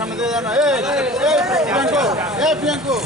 সামনে দিয়ে যান এই প্রিয়াঙ্কু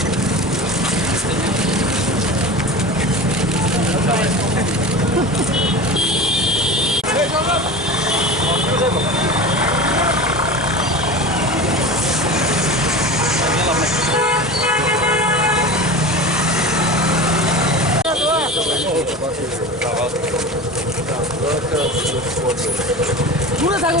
দূরে থাকো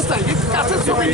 কাছে ছবি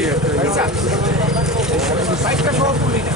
বাইকটা সহ তুলি না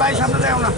ভাই সামনে যাও না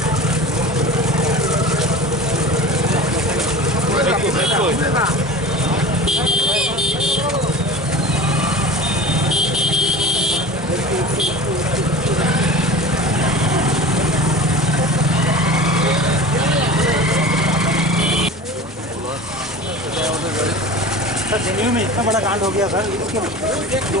दिल्ली में इतना बड़ा कांड हो गया सर इसके दो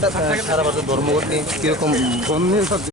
सारा बच्चा धर्मघट नहीं किरकम बंधे सब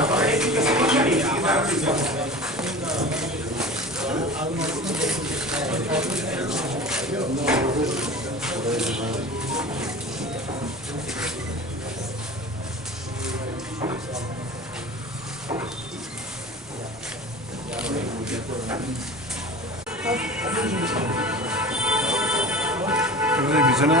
বিছানা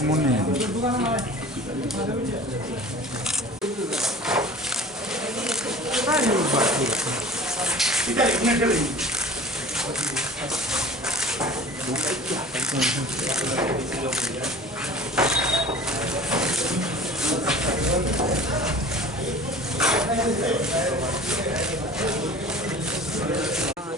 মনে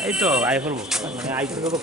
এই তো আই করবো মানে আই করবো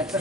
একটা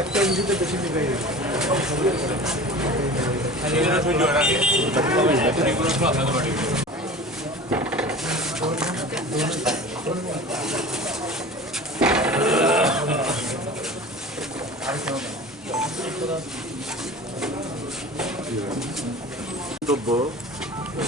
একটা ইঞ্জিতে বেশি নিকাই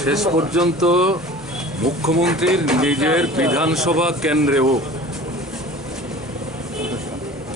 শেষ পর্যন্ত মুখ্যমন্ত্রীর নিজের বিধানসভা কেন্দ্রেও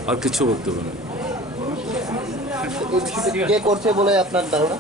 আর কিছু বক্তব্য নেই। কে করছে বলে আপনার ধারণা?